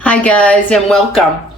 Hi guys and welcome.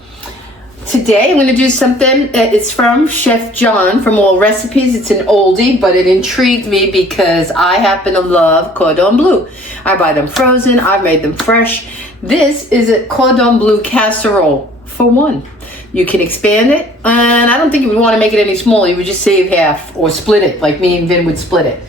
Today I'm going to do something. It's from Chef John from All Recipes. It's an oldie, but it intrigued me because I happen to love cordon bleu. I buy them frozen. I've made them fresh. This is a cordon bleu casserole for one. You can expand it, and I don't think you would want to make it any smaller. You would just save half or split it like me and Vin would split it.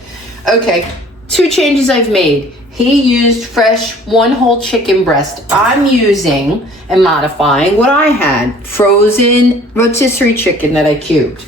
Okay, two changes I've made. He used fresh one whole chicken breast. I'm using and modifying what I had, frozen rotisserie chicken that I cubed.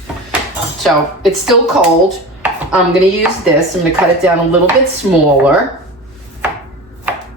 So it's still cold. I'm gonna use this. I'm gonna cut it down a little bit smaller.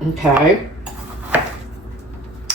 Okay.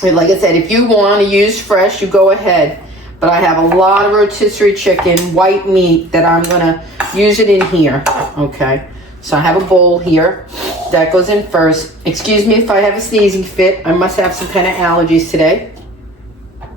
And like I said, if you want to use fresh, you go ahead. But I have a lot of rotisserie chicken, white meat, that I'm gonna use it in here. Okay. So I have a bowl here. That goes in first. Excuse me if I have a sneezing fit. I must have some kind of allergies today.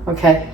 Okay.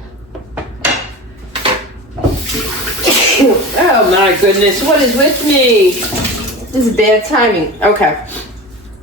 Oh my goodness, what is with me? This is bad timing. Okay.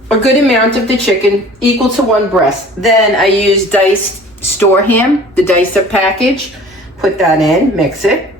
A good amount of the chicken, equal to one breast. Then I use diced store ham, the diced up package. Put that in, mix it.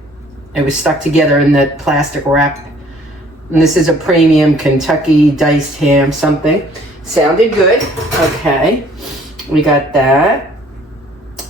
It was stuck together in the plastic wrap. And this is a premium Kentucky diced ham something. Sounded good. Okay. We got that.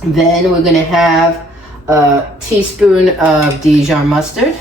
Then we're going to have a teaspoon of Dijon mustard.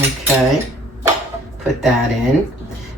Okay. Put that in.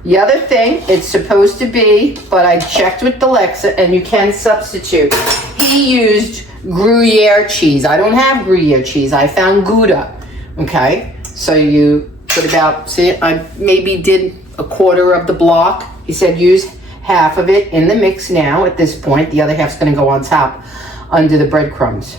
The other thing, it's supposed to be, but I checked with Alexa, and you can substitute. He used Gruyere cheese. I don't have Gruyere cheese. I found Gouda. Okay. So you put about, see, I maybe did a quarter of the block. He said use half of it in the mix now at this point. The other half's going to go on top under the breadcrumbs.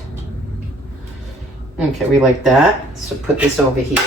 Okay, we like that. So put this over here.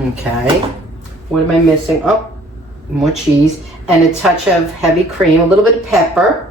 Okay. What am I missing? Oh, more cheese and a touch of heavy cream, a little bit of pepper.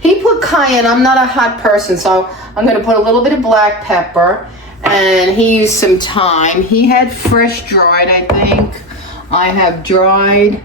He put cayenne. I'm not a hot person, so I'm going to put a little bit of black pepper. And he used some thyme. He had fresh dried, I think. I have dried.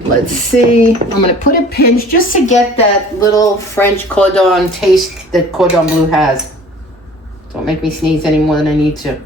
Let's see. I'm going to put a pinch just to get that little French cordon taste that cordon bleu has. Don't make me sneeze any more than I need to.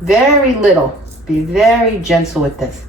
Very little. Be very gentle with this.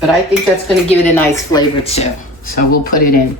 But I think that's going to give it a nice flavor too. So we'll put it in.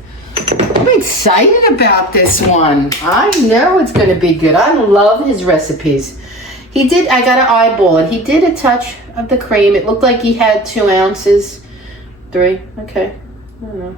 I'm excited about this one. I know it's going to be good. I love his recipes. I got an eyeball it. He did a touch of the cream. It looked like he had 2 ounces. 3, okay. I don't know.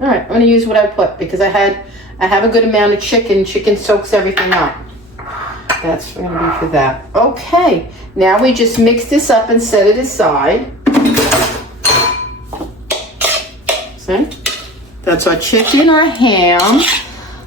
All right, I'm going to use what I put because I have a good amount of chicken. Chicken soaks everything up. That's going to be for that. Okay, now we just mix this up and set it aside. See? That's our chicken or ham,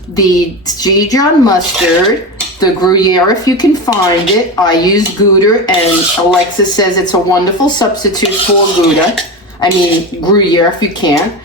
the Dijon mustard, the Gruyere if you can find it. I use Gouda, and Alexa says it's a wonderful substitute for Gouda. I mean Gruyere if you can,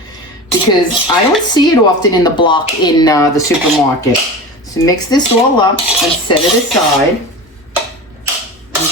because I don't see it often in the block in the supermarket. So mix this all up and set it aside.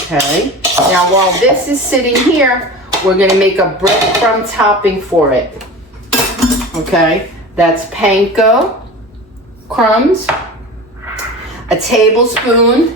Okay. Now while this is sitting here, we're going to make a breadcrumb topping for it. Okay, that's panko crumbs, a tablespoon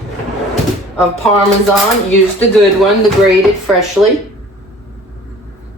of Parmesan. Use the good one, the grated freshly.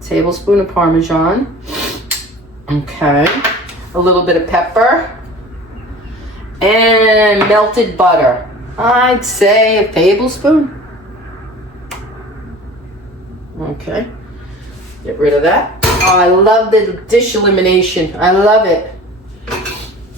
Tablespoon of Parmesan. Okay, a little bit of pepper and melted butter. I'd say a tablespoon. Okay, get rid of that. Oh, I love the dish elimination. I love it.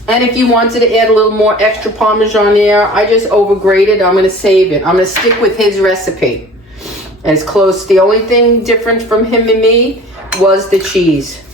And if you wanted to add a little more extra Parmesan there, I just overgrated. I'm going to save it. I'm going to stick with his recipe. As close. The only thing different from him and me was the cheese.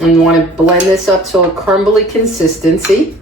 And you want to blend this up to a crumbly consistency.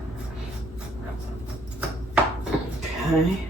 Okay.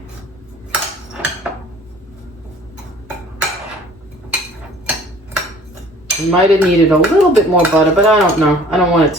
Might have needed a little bit more butter, but I don't know. I don't want it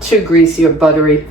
too greasy or buttery.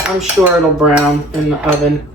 I'm sure it'll brown in the oven.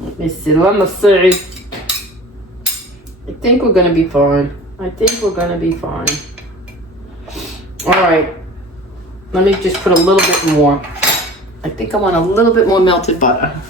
Let me see. I think we're going to be fine. All right, let me just put a little bit more. I think I want a little bit more melted butter.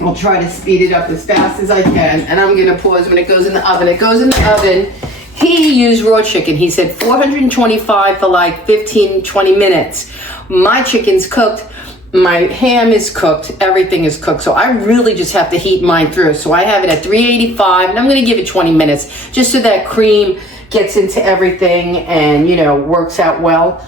I'll try to speed it up as fast as I can, and I'm gonna pause when it goes in the oven. It goes in the oven. He used raw chicken. He said 425 for like 15, 20 minutes. My chicken's cooked. My ham is cooked. Everything is cooked. So I really just have to heat mine through. So I have it at 385, and I'm gonna give it 20 minutes just so that cream gets into everything and, you know, works out well.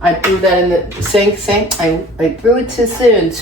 I threw that in the sink. I threw it too soon.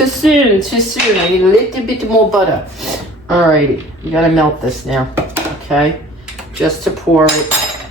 I need a little bit more butter. Alrighty, you gotta melt this now, okay? Just to pour it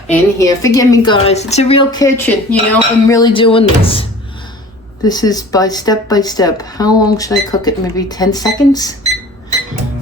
in here. Forgive me, guys. It's a real kitchen, you know? I'm really doing this. This is by step. How long should I cook it? Maybe 10 seconds?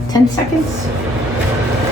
10 seconds?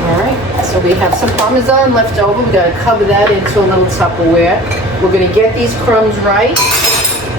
Alright, so we have some Parmesan left over. We gotta cover that into a little Tupperware. We're gonna get these crumbs right.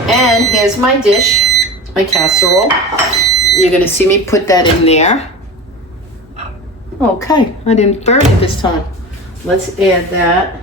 And here's my dish, my casserole. You're gonna see me put that in there. Okay, I didn't burn it this time. Let's add that.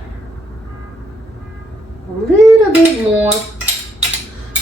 A little bit more.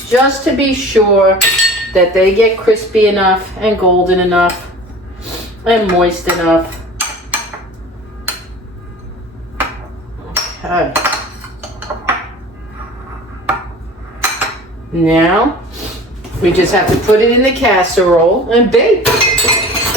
Just to be sure that they get crispy enough and golden enough and moist enough. Okay. Now, we just have to put it in the casserole and bake.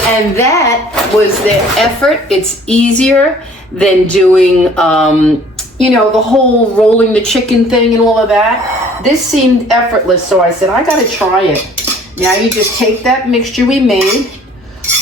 And that was the effort. It's easier than doing, you know, the whole rolling the chicken thing and all of that. This seemed effortless, so I said, I gotta try it. Now you just take that mixture we made,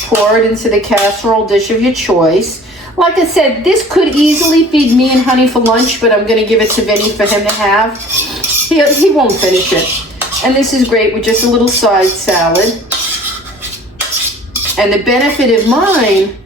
pour it into the casserole dish of your choice. Like I said, this could easily feed me and Honey for lunch, but I'm gonna give it to Vinny for him to have. He won't finish it. And this is great with just a little side salad. And the benefit of mine,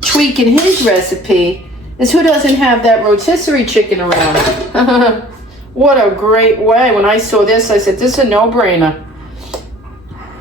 tweaking his recipe, is who doesn't have that rotisserie chicken around? What a great way. When I saw this, I said, this is a no-brainer.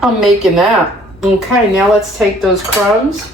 I'm making that. Okay, now let's take those crumbs.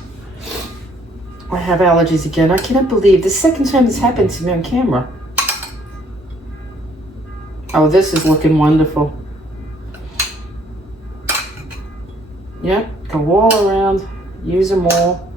I have allergies again. I cannot believe the second time this happened to me on camera. Oh, this is looking wonderful. Yeah, go all around. Use them all.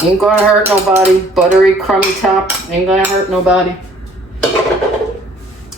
Ain't gonna hurt nobody. Buttery, crummy top. Ain't gonna hurt nobody.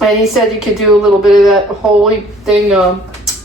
And he said you could do a little bit of that holy thing.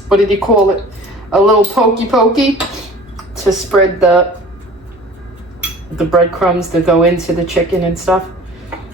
What did he call it? A little pokey to spread the breadcrumbs that go into the chicken and stuff.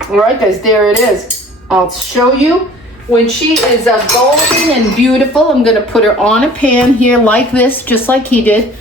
All right, guys, there it is. I'll show you when she is golden and beautiful. I'm gonna put her on a pan here like this, just like he did.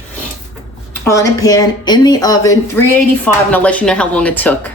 On a pan in the oven, 385, and I'll let you know how long it took.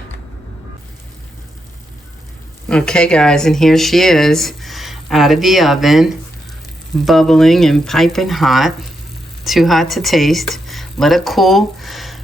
Okay, guys, and here she is out of the oven, bubbling and piping hot. Too hot to taste. Let it cool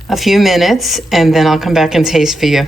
a few minutes, and then I'll come back and taste for you.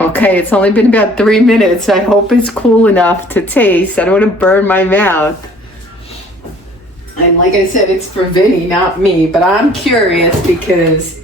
Okay, it's only been about 3 minutes. I hope it's cool enough to taste. I don't want to burn my mouth. And like I said, it's for Vinny, not me. But I'm curious because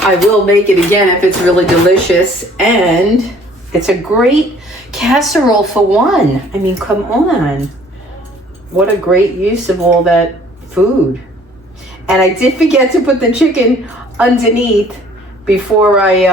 I will make it again if it's really delicious. And it's a great casserole for one. I mean, come on. What a great use of all that food. And I did forget to put the chicken underneath before I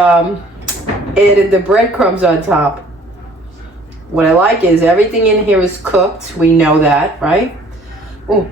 added the breadcrumbs on top. What I like is everything in here is cooked. We know that, right? Ooh.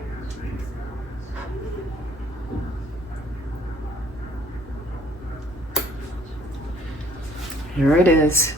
Here it is,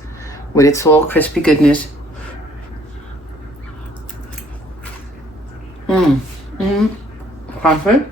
with its all crispy goodness. Comfort.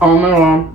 Oh my God.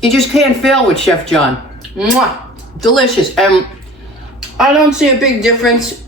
You just can't fail with Chef John. Mwah! Delicious. And I don't see a big difference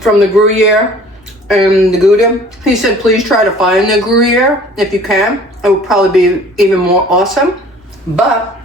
from the Gruyere and the Gouda. He said, please try to find the Gruyere if you can. It would probably be even more awesome. But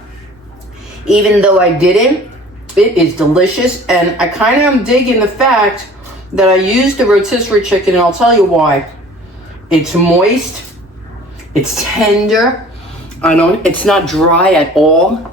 even though I didn't, it is delicious. And I kind of am digging the fact that I used the rotisserie chicken, and I'll tell you why. It's moist, it's tender, it's not dry at all.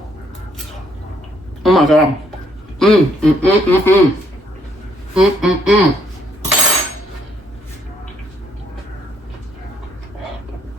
Oh my God.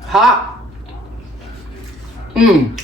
Hot. And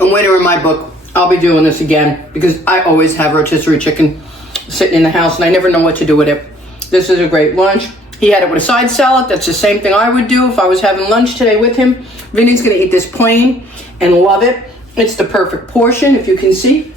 later in my book, I'll be doing this again because I always have rotisserie chicken sitting in the house and I never know what to do with it. This is a great lunch. He had it with a side salad. That's the same thing I would do if I was having lunch today with him. Vinny's gonna eat this plain and love it. It's the perfect portion, if you can see.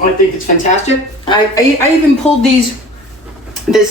I think it's fantastic. I even pulled this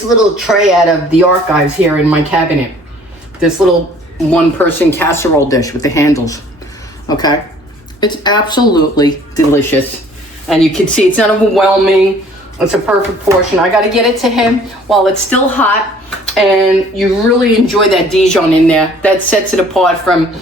little tray out of the archives here in my cabinet. This little one-person casserole dish with the handles, okay? It's absolutely delicious. And you can see it's not overwhelming. It's a perfect portion. I gotta get it to him while it's still hot, and you really enjoy that Dijon in there. That sets it apart from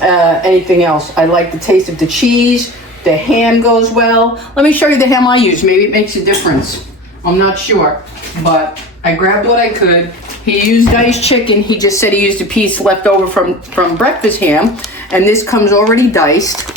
anything else. I like the taste of the cheese. The ham goes well. Let me show you the ham I use. Maybe it makes a difference. I'm not sure, but I grabbed what I could. He used diced chicken. He just said he used a piece left over from breakfast ham, and this comes already diced.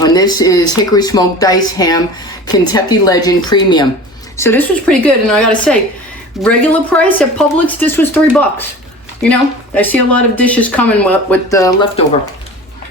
And this is hickory smoked diced ham, Kentucky Legend Premium. So this was pretty good, and I gotta say, regular price at Publix, this was $3. You know, I see a lot of dishes coming with the leftover.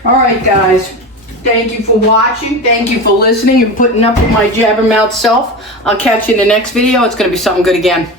All right, guys. Thank you for watching. Thank you for listening and putting up with my jabbermouth self. I'll catch you in the next video. It's gonna be something good again.